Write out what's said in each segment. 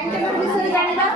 Time table विषय जानिबा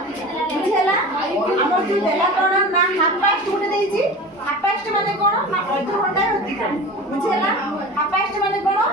बुझेला हमर जो देला कोन ना हाफ पास्ट उठे देइछि हाफ पास्ट माने कोन ना अर्ध घंटा अतिक्रम बुझेला हाफ पास्ट माने कोन अर्ध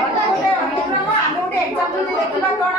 घंटा अतिक्रम हम उठे एग्जांपल देखिबा कोन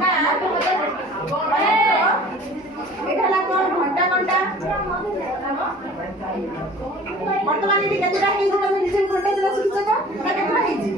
ना माने एठाला कोन घंटा घंटा वर्तमान इति केतरा हेजि तमे निजे घंटा जरा शिखिछ का केतरा हेजि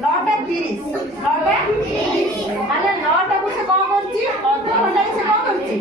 9:30 माने 9टा को से कौन करछि अर्ध घंटा से कौन करछि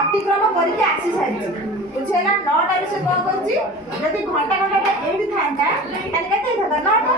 अतिक्रम करके आसी साइछि बुझेला 9टा से कौन करछि यदि घंटा घंटा एडी थांता तने केते थांता 9टा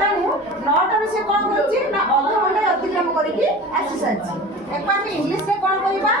तनु 9टा से कौन करछि ना अर्ध घंटा अतिक्रम करके आसी साइछि एक बार इंग्लिश में कौन करिबा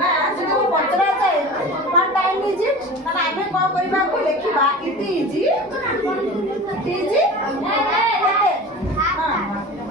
ना जो पचरा जाए व्हाट टाइम इज इट ना आमे कौन करिबा को लिखिबा it is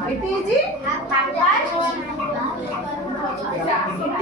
it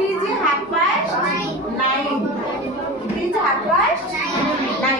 is half past 9 it is half past 9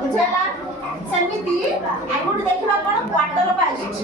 बुझला समिति आगुट देखिबा कोन क्वार्टर पास्ट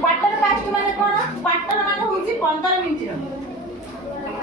क्वार्टर पास्ट माने कोन क्वार्टर माने होची 15 मिनिट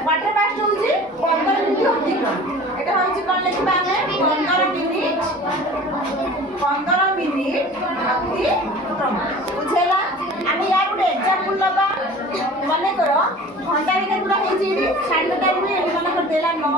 क्वार्टर पास्ट होची 15 मिनिट अतिक्रम एटा होची कोन लिखिबा हमें 15 मिनिट अतिक्रम बुझेला आमे या गुटे एग्जांपल लबा माने करो घंटा रे केतरा हेजी एडी साइड टाइम में एडी माने कर देला 9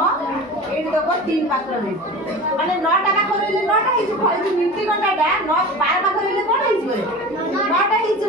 एडी दबो 3 पात्र रे माने 9 टाका करले 9 टा हेजी खळी मिनिट घंटाटा 9 12 पात्र रे कोन हेजी बरे 9 टा हेजी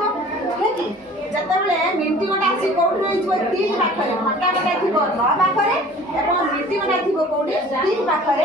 हेकी जतबले मिनिट घंटा आसी कोड रे हेजी 3 पात्र घंटा घंटा थिबो 9 पात्र एवं मिनिट घंटा थिबो कोडी 3 पात्र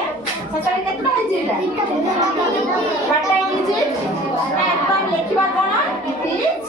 सेतले केतरा हेजी एटा घंटा हेजी एक बार लिखिबा कोन इट इज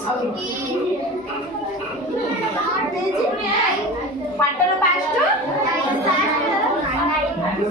क्वार्टर पास्ट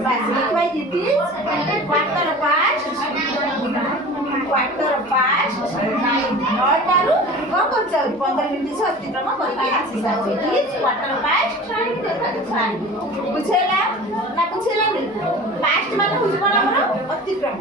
बस लिखवा इट इज क्वार्टर पास्ट 9 नटारु कोन करछ 15 मिनिट से अतिक्रम करके आसी साथी इट इज क्वार्टर पास्ट 9 बुझेला ना बुझेला नि पास्ट माने होई कोन हमर अतिक्रम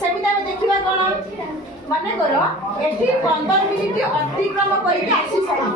सेमिता में देखिबा कोन माने करो एठी 15 मिनिट अतिक्रम करके आसी साथी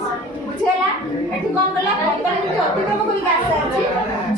बुझेला एठी कोन गला 15 मिनिट अतिक्रम करके आसी साथी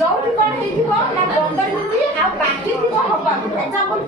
जोठी कोन हेथिबो ना 15 मिनिट आ बाकी थिबो होबा एग्जांपल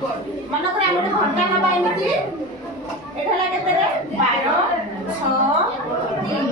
माने करे हमर घंटा नबा एमिति एठाला केते रे 12 6 3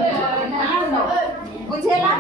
9 बुझेला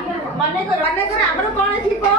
माने करे हमर कोन थिबो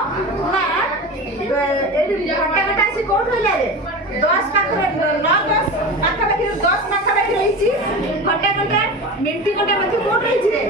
ना एठी घंटा घंटा से कोन होइला रे 10 पाखरे 9 10 पाखा पाखरे 10 पाखा पाखरे रहिछि घंटा घंटा मिनिट घंटा मध्ये कोन रहिछि रे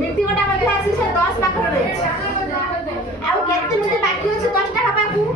मिनिट घंटा मध्ये आसी से 10 पाखरे रहिछि आ केते मिनिट बाकी अछि 10 टा हबाकू 3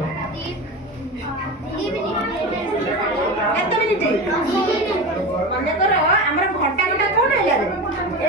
मिनिट माने करो हमर घंटा घंटा कोन रहला रे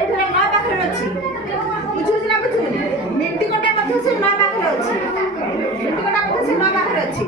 एठरा 9 पाखरे अछि बुझुछि ना बुझुनि मिनिट घंटा मध्ये से 9 पाखरे अछि मिनिट घंटा मध्ये से 9 पाखरे अछि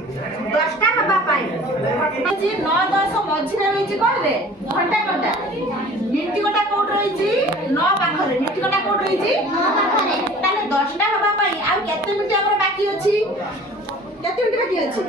10 टा हबा पाई जी 9 10 मझिरे रहिछि कहले घंटा घंटा मिनिट घंटा कोड रहिछि 9 पाखरे मिनिट घंटा कोड रहिछि 9 पाखरे ताले 10 टा हबा पाई आ केते मिनिट हमर बाकी अछि केते मिनिट बाकी अछि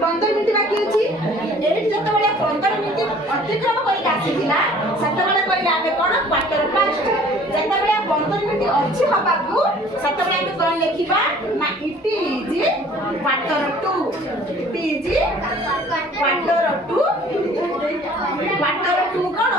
15 मिनिट बाकी अछि एठी जते बळे 15 मिनिट अतिक्रम करि आसीथिला सते बळे कहले आबे कोन क्वार्टर पास्ट जते बळे 15 मिनिट अछि हबाकू सते बळे आबे कोन लिखिबा ना it is quarter 2 it is quarter 2 cone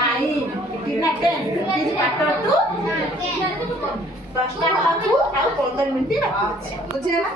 9 it ना 10 इट इज क्वार्टर 2 10 टा हबाकू आ 15 मिनिट बाकी अछि बुझेला।